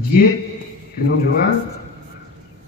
Jit, kenung jonga,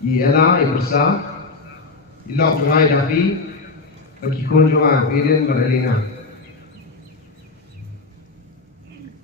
ela, ipersa, ilok jonga dapi, pagkikon jonga, peden beralina.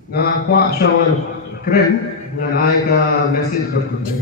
Nga kwa syawal keren, nga naay ka message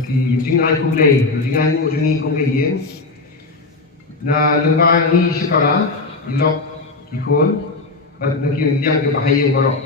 ki jingay kublay, jingay mo jungi kublay yin, na lembang ni syukara, ilok kikon, bat nakin liang ke bahayang barok.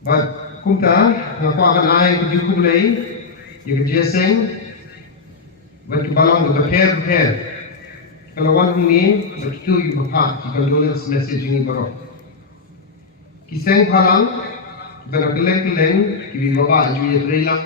Bat kumta nga kwa kan ay ko juku bulay yung jeseng bat kibalang do prepare kalawan ni bat kitu yung bapa ki condolence message ni baro kiseng phalang bana keleng ki bi baba ju ye trelang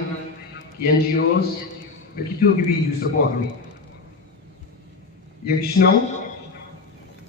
ki NGOs bat kitu ki bi ju support ni yung snow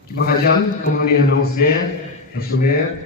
ki bahajan komuni anong se asumer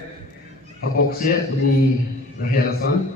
apokse ni nahelasan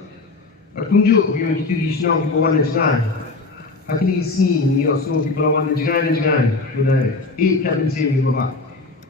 tunjuk yung itu isno di bawah nasional hakini isi ni oso di bawah nasional sudah cabin same baba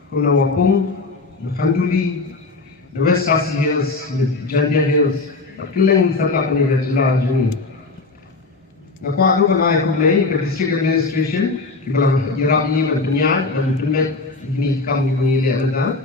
kuna wapung na khanduli the West Kasi Hills with Jandia Hills keleng serta ni rajla juni na kwa ru kan ai kublai ke district administration ki balang irap ni ban dunia dan tunbet ini kam ni le ada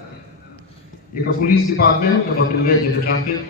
ya police department ke tunbet je traffic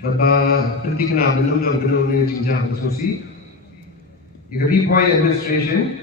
Bapa penting kena belum ni jinjang asosiasi. You reappoint administration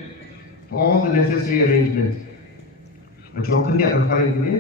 for all the necessary arrangements. Macam kan dia referring ini.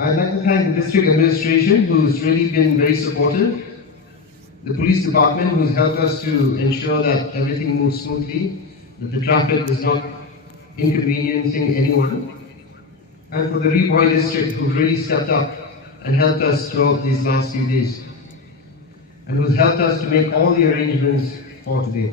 I'd like to thank the district administration who's really been very supportive. The police department who's helped us to ensure that everything moves smoothly, that the traffic is not inconveniencing anyone. And for the Repoy district who really stepped up and helped us throughout these last few days, and who's helped us to make all the arrangements for today.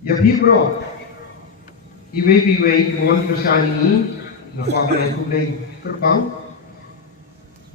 Yapi bro, iwe iwan kersani na pakai kublai kerpang,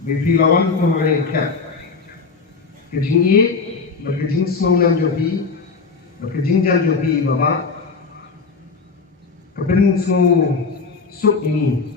befi lawan pemakai cap, kejingi, berkejing semaulam jopi, berkejing jan jopi bapa, kepen semau sup ini.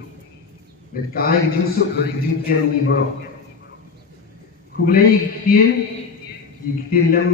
Kai jingsuk jingkren ni baro kublai kitin lam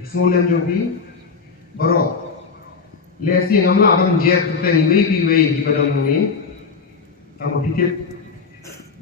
solam jobi baro lesi ngamla abang jer tutang iwe ki badang ni tama fitit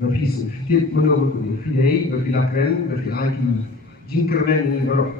berfisu fitit mono fidei berfilakren berfilaki jingkren ni baro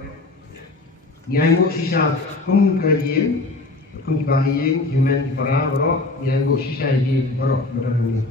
nyai mo sisa kum kajiem kum bahiyeng human para baro nyai mo sisa ji baro badang ni.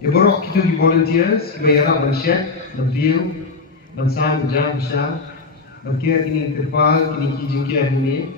Ya borok kita di volunteers, kita yarap bansyat, bantiu, bansam, jam, besar, bankia kini terpal, kini kijingkia ini,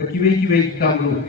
bankiwe kamlu.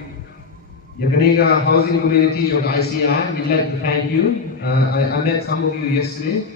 Ya kenega housing community of ICR, we'd like to thank you. I met some of you yesterday.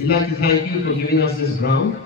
We'd like to thank you for giving us this ground,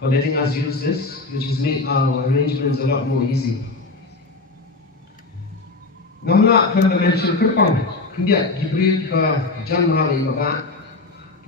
for letting us use this, which has made our arrangements a lot more easy. Namla fundamental kerpang. Dia diberi ke jan mahal ini bapa,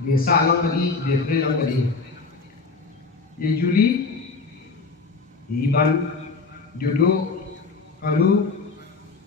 biasa lang bagi, biasa lang bagi. Ye Juli, Iban, Jodo, Khaduh,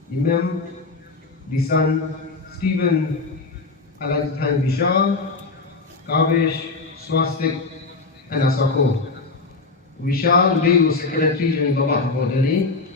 Imam, Disan, Stephen, I'd like to thank Vishal, Kavish, Swastik, and Asako. Vishal, today was secretary during Baba for Delhi.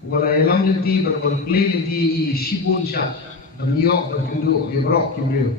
Wala yalam linti, but wala play linti shibun shat. The New York, the Hindu, Europe, Kimbril.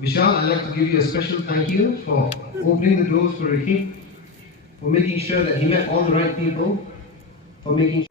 Vishal, I'd like to give you a special thank you for opening the doors for Ricky, for making sure that he met all the right people, for making